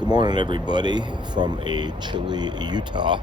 Good morning, everybody, from a chilly Utah.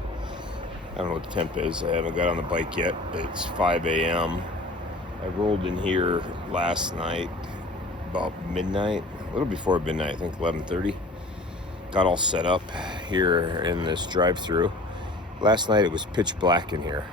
I don't know what the temp is. I haven't got on the bike yet. It's 5 a.m. I rolled in here last night about midnight, a little before midnight, I think 11:30. Got all set up here in this drive-through. Last night it was pitch black in here.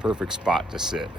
Perfect spot to sit.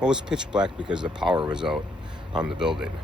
Well, it was pitch black because the power was out on the building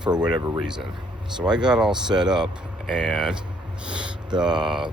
for whatever reason. So I got all set up, and a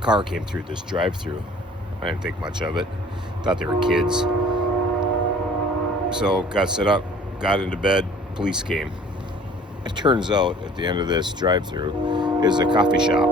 car came through this drive-through. I didn't think much of it. Thought they were kids. So got set up, got into bed, police came. It turns out at the end of this drive-through is a coffee shop.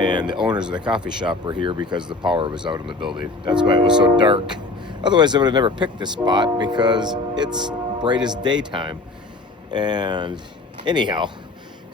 And the owners of the coffee shop were here because the power was out in the building. That's why it was so dark. Otherwise I would have never picked this spot because it's bright as daytime. And anyhow,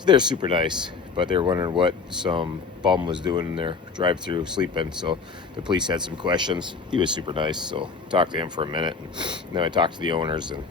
they're super nice, but they were wondering what some bum was doing in their drive-through sleeping. So the police had some questions. He was super nice, so talked to him for a minute. And then I talked to the owners, and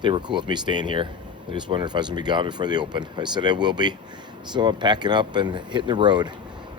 they were cool with me staying here. They just wondered if I was gonna be gone before they open. I said I will be. So I'm packing up and hitting the road.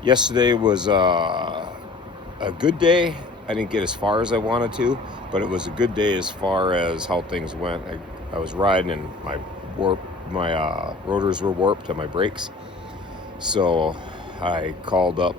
Yesterday was a good day. I didn't get as far as I wanted to, but it was a good day as far as how things went. I was riding, and my rotors were warped on my brakes. So I called up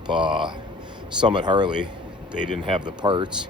Summit Harley. They didn't have the parts,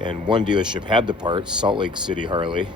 and one dealership had the parts, Salt Lake City Harley.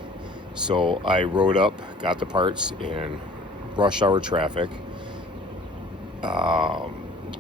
So I rode up, got the parts in rush hour traffic,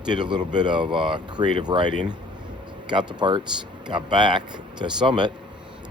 did a little bit of creative riding, got the parts, got back to Summit,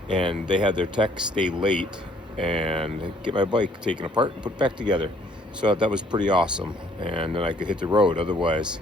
and they had their tech stay late and get my bike taken apart and put back together. So that was pretty awesome. And then I could hit the road. Otherwise,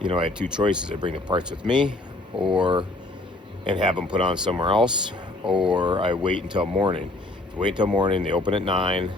I had two choices. I bring the parts with me and have them put on somewhere else, or I wait until morning. If I wait until morning, they open at 9.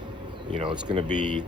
It's going to be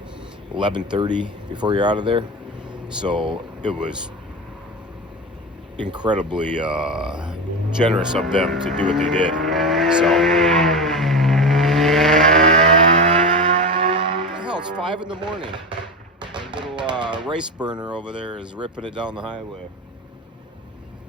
11:30 before you're out of there. So it was incredibly generous of them to do what they did. It's 5 in the morning. A little rice burner over there is ripping it down the highway,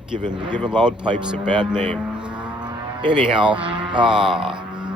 giving Loud Pipes a bad name. Anyhow,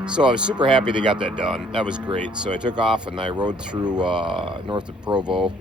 so I was super happy they got that done. That was great. So I took off and I rode through north of Provo,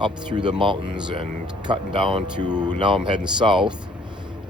up through the mountains, and cutting down to, now I'm heading south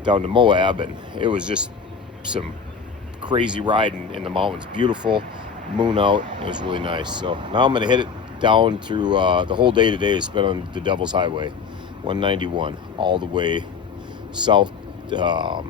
down to Moab, and it was just some crazy riding in the mountains. Beautiful, moon out. It was really nice. So now I'm going to hit it down through the whole day today is spent on the Devil's Highway 191 all the way south to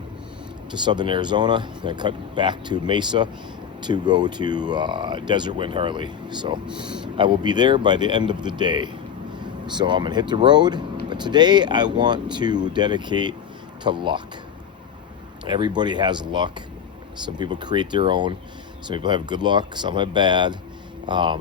southern Arizona. Then I cut back to Mesa to go to Desert Wind Harley. So I will be there by the end of the day. So I'm going to hit the road. But today I want to dedicate to luck. Everybody has luck. Some people create their own. Some people have good luck, some have bad,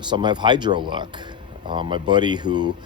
some have hydro luck. My buddy who,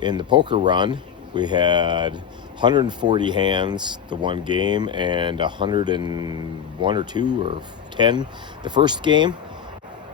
in the poker run, we had 140 hands the one game and 101 or 2 or 10 the first game.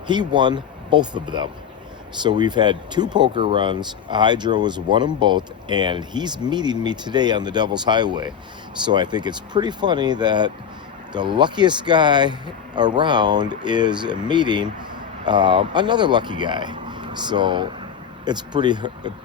He won both of them. So we've had 2 poker runs. Hydro has won them both, and he's meeting me today on the Devil's Highway. So I think it's pretty funny that the luckiest guy around is meeting another lucky guy. So it's pretty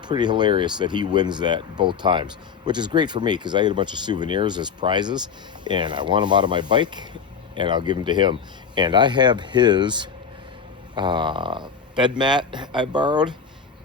hilarious that he wins that both times, which is great for me because I get a bunch of souvenirs as prizes, and I want them out of my bike, and I'll give them to him. And I have his bed mat I borrowed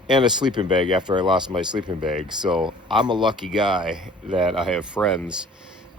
and a sleeping bag after I lost my sleeping bag. So I'm a lucky guy that I have friends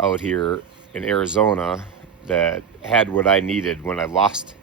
out here in Arizona that had what I needed when I lost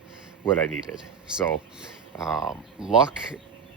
what I needed. So luck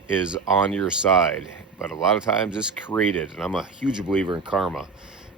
is on your side, but a lot of times it's created, and I'm a huge believer in karma,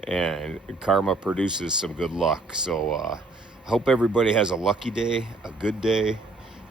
and karma produces some good luck. So I hope everybody has a lucky day, a good day,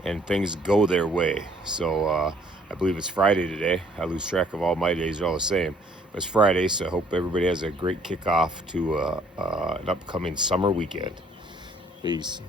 and things go their way. So I believe it's Friday today. I lose track of all my days, they're all the same. It's Friday, so I hope everybody has a great kickoff to an upcoming summer weekend. Peace.